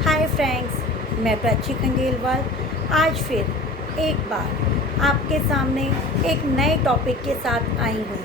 Hi friends, मैं प्राची खंडेलवाल आज फिर एक बार आपके सामने एक नए टॉपिक के साथ आई हूँ।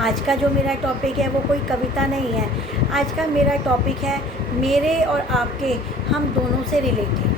आज का जो मेरा टॉपिक है वो कोई कविता नहीं है। आज का मेरा टॉपिक है मेरे और आपके, हम दोनों से रिलेटेड।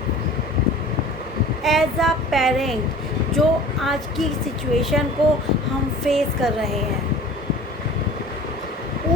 एज अ पेरेंट जो आज की सिचुएशन को हम फेस कर रहे हैं,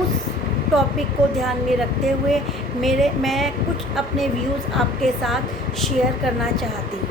उस टॉपिक को ध्यान में रखते हुए मैं कुछ अपने व्यूज़ आपके साथ शेयर करना चाहती हूँ।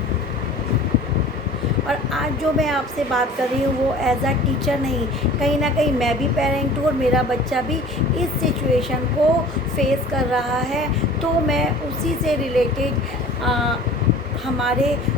और आज जो मैं आपसे बात कर रही हूँ वो एज अ टीचर नहीं, कहीं ना कहीं मैं भी पेरेंट हूँ और मेरा बच्चा भी इस सिचुएशन को फेस कर रहा है। तो मैं उसी से रिलेटेड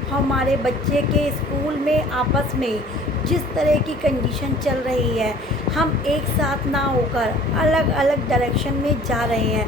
हमारे बच्चे के स्कूल में आपस में जिस तरह की कंडीशन चल रही है, हम एक साथ ना होकर अलग अलग डायरेक्शन में जा रहे हैं,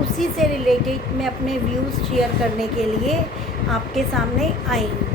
उसी से रिलेटेड मैं अपने व्यूज़ शेयर करने के लिए आपके सामने आई हूँ।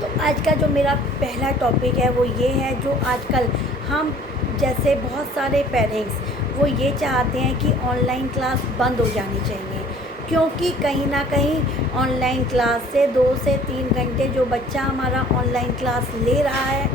तो आज का जो मेरा पहला टॉपिक है वो ये है, जो आजकल हम जैसे बहुत सारे पेरेंट्स वो ये चाहते हैं कि ऑनलाइन क्लास बंद हो जानी चाहिए, क्योंकि कहीं ना कहीं ऑनलाइन क्लास से 2 से 3 घंटे जो बच्चा हमारा ऑनलाइन क्लास ले रहा है,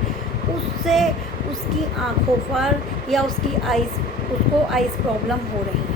उससे उसकी आँखों पर या उसको आइज़ प्रॉब्लम हो रही है।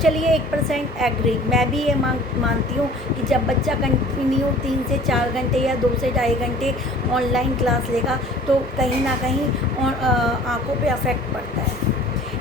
चलिए 1% एग्री, मैं भी ये मानती हूँ कि जब बच्चा कंटिन्यू 3 से 4 घंटे या 2 से ढाई घंटे ऑनलाइन क्लास लेगा तो कहीं ना कहीं आँखों पे अफेक्ट पड़ता है।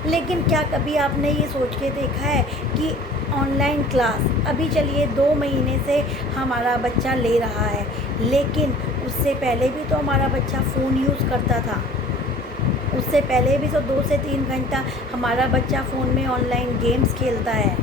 लेकिन क्या कभी आपने ये सोच के देखा है कि ऑनलाइन क्लास अभी चलिए 2 महीने से हमारा बच्चा ले रहा है, लेकिन उससे पहले भी तो हमारा बच्चा फ़ोन यूज़ करता था। उससे पहले भी तो 2 से 3 घंटा हमारा बच्चा फ़ोन में ऑनलाइन गेम्स खेलता है।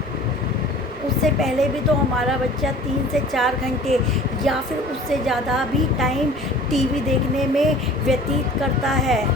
उससे पहले भी तो हमारा बच्चा 3 से 4 घंटे या फिर उससे ज़्यादा भी टाइम टीवी देखने में व्यतीत करता है।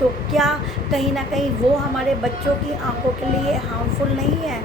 तो क्या कहीं ना कहीं वो हमारे बच्चों की आंखों के लिए हार्मफुल नहीं है?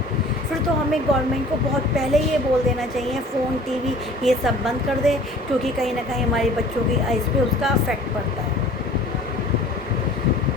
फिर तो हमें गवर्नमेंट को बहुत पहले ये बोल देना चाहिए फ़ोन टीवी ये सब बंद कर दे, क्योंकि कहीं ना कहीं हमारे बच्चों की आइज़ पे उसका अफेक्ट पड़ता है।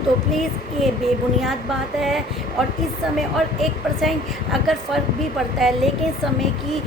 तो प्लीज़ ये बेबुनियाद बात है। और इस समय और 1% अगर फ़र्क भी पड़ता है, लेकिन समय की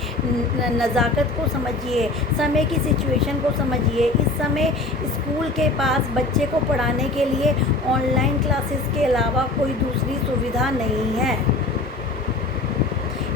नज़ाकत को समझिए, समय की सिचुएशन को समझिए। इस समय स्कूल के पास बच्चे को पढ़ाने के लिए ऑनलाइन क्लासेस के अलावा कोई दूसरी सुविधा नहीं है।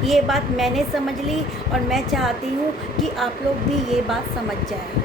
ये बात मैंने समझ ली और मैं चाहती हूँ कि आप लोग भी ये बात समझ जाएं।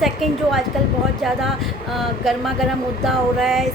सेकंड, जो आजकल बहुत ज़्यादा गर्मा गर्म मुद्दा हो रहा है,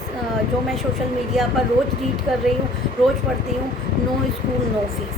जो मैं सोशल मीडिया पर रोज़ रीड कर रही हूँ, रोज़ पढ़ती हूँ, नो स्कूल नो फीस।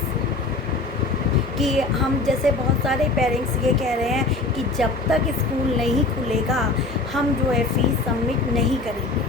कि हम जैसे बहुत सारे पेरेंट्स ये कह रहे हैं कि जब तक स्कूल नहीं खुलेगा हम जो है फ़ीस सबमिट नहीं करेंगे।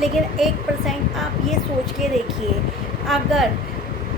लेकिन 1% आप ये सोच के देखिए, अगर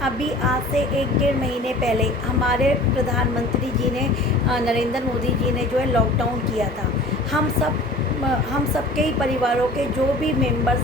अभी आज से 1-1.5 महीने पहले हमारे प्रधानमंत्री जी ने, नरेंद्र मोदी जी ने जो है लॉकडाउन किया था, हम सबके ही परिवारों के जो भी मेंबर्स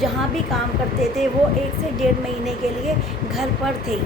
जहाँ भी काम करते थे वो 1 से 1.5 महीने के लिए घर पर थे।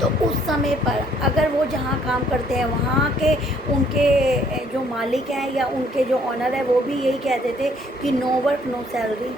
तो उस समय पर अगर वो जहाँ काम करते हैं वहाँ के उनके जो मालिक हैं या उनके जो ऑनर है वो भी यही कहते थे कि नो वर्क नो सैलरी।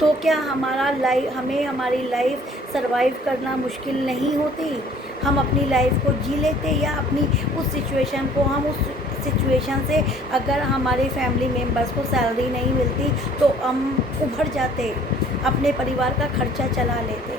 तो क्या हमें हमारी लाइफ सरवाइव करना मुश्किल नहीं होती? हम अपनी लाइफ को जी लेते, या अपनी उस सिचुएशन से अगर हमारे फैमिली मेम्बर्स को सैलरी नहीं मिलती तो हम उभर जाते, अपने परिवार का खर्चा चला लेते।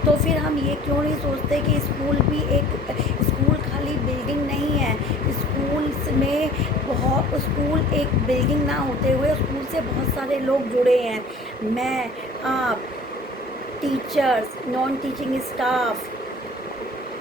तो फिर हम ये क्यों नहीं सोचते कि स्कूल खाली बिल्डिंग नहीं है, स्कूल एक बिल्डिंग ना होते हुए स्कूल से बहुत सारे लोग जुड़े हैं। मैं, आप, teachers, non teaching staff,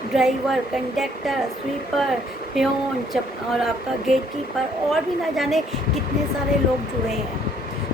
driver, conductor, sweeper, peon और आपका गेट कीपर, और भी ना जाने कितने सारे लोग जुड़े हैं।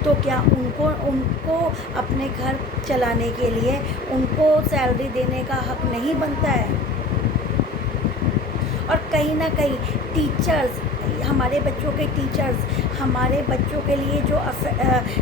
तो क्या उनको अपने घर चलाने के लिए उनको सैलरी देने का हक नहीं बनता है? और कहीं ना कहीं टीचर्स, हमारे बच्चों के टीचर्स हमारे बच्चों के लिए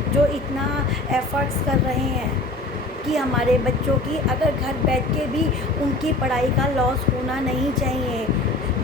जो इतना एफर्ट्स कर रहे हैं कि हमारे बच्चों की अगर घर बैठ के भी उनकी पढ़ाई का लॉस होना नहीं चाहिए।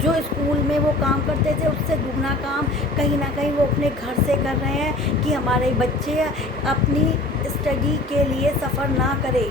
जो स्कूल में वो काम करते थे उससे दुगना काम कहीं ना कहीं वो अपने घर से कर रहे हैं कि हमारे बच्चे अपनी स्टडी के लिए सफ़र ना करे,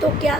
तो क्या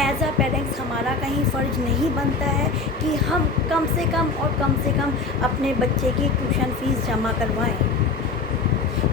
एज अ पेरेंट्स हमारा कहीं फ़र्ज नहीं बनता है कि हम कम से कम और कम से कम अपने बच्चे की ट्यूशन फ़ीस जमा करवाएं?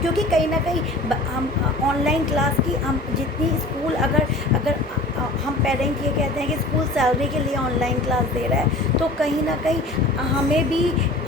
क्योंकि कहीं ना कहीं हम ऑनलाइन क्लास की हम जितनी स्कूल अगर अगर हम पेरेंट ये कहते हैं कि स्कूल सैलरी के लिए ऑनलाइन क्लास दे रहा है, तो कहीं ना कहीं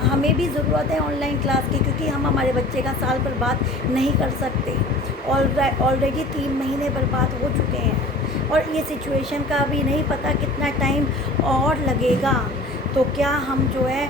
हमें भी ज़रूरत है ऑनलाइन क्लास की, क्योंकि हम हमारे बच्चे का साल बर्बाद नहीं कर सकते। ऑलरेडी 3 महीने बर्बाद हो चुके हैं और ये सिचुएशन का अभी नहीं पता कितना टाइम और लगेगा। तो क्या हम जो है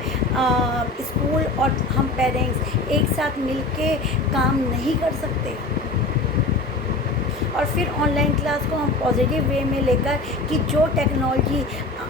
स्कूल और हम पेरेंट्स एक साथ मिलके काम नहीं कर सकते? और फिर ऑनलाइन क्लास को हम पॉजिटिव वे में लेकर कि जो टेक्नोलॉजी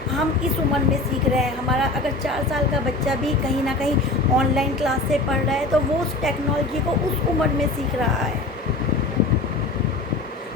हम इस उम्र में सीख रहे हैं, हमारा अगर 4 साल का बच्चा भी कहीं ना कहीं ऑनलाइन क्लास से पढ़ रहा है, तो वो उस टेक्नोलॉजी को उस उम्र में सीख रहा है।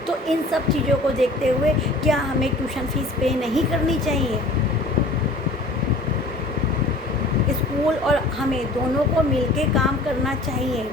तो इन सब चीज़ों को देखते हुए क्या हमें ट्यूशन फ़ीस पे नहीं करनी चाहिए? स्कूल और हमें दोनों को मिलके काम करना चाहिए,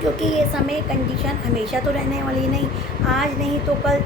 क्योंकि ये समय कंडीशन हमेशा तो रहने वाली नहीं, आज नहीं तो कल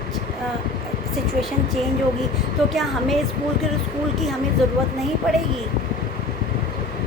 सिचुएशन चेंज होगी। तो क्या हमें स्कूल की हमें ज़रूरत नहीं पड़ेगी?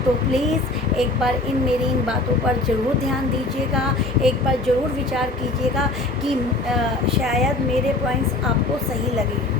तो प्लीज़ एक बार मेरी इन बातों पर ज़रूर ध्यान दीजिएगा, एक बार ज़रूर विचार कीजिएगा कि शायद मेरे पॉइंट्स आपको सही लगे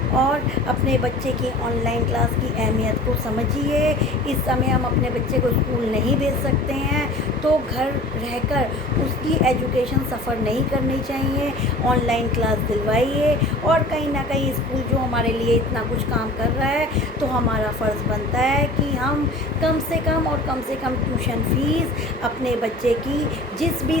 और अपने बच्चे की ऑनलाइन क्लास की अहमियत को समझिए। इस समय हम अपने बच्चे को स्कूल नहीं भेज सकते हैं, तो घर रहकर उसकी एजुकेशन सफ़र नहीं करनी चाहिए, ऑनलाइन क्लास दिलवाइए। और कहीं ना कहीं स्कूल जो हमारे लिए इतना कुछ काम कर रहा है, तो हमारा फ़र्ज़ बनता है कि हम कम से कम और कम से कम ट्यूशन फ़ीस अपने बच्चे की जिस भी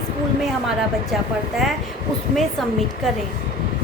स्कूल में हमारा बच्चा पढ़ता है उसमें सबमिट करें।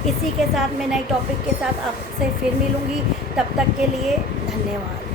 इसी के साथ मैं नए टॉपिक के साथ आपसे फिर मिलूँगी, तब तक के लिए धन्यवाद।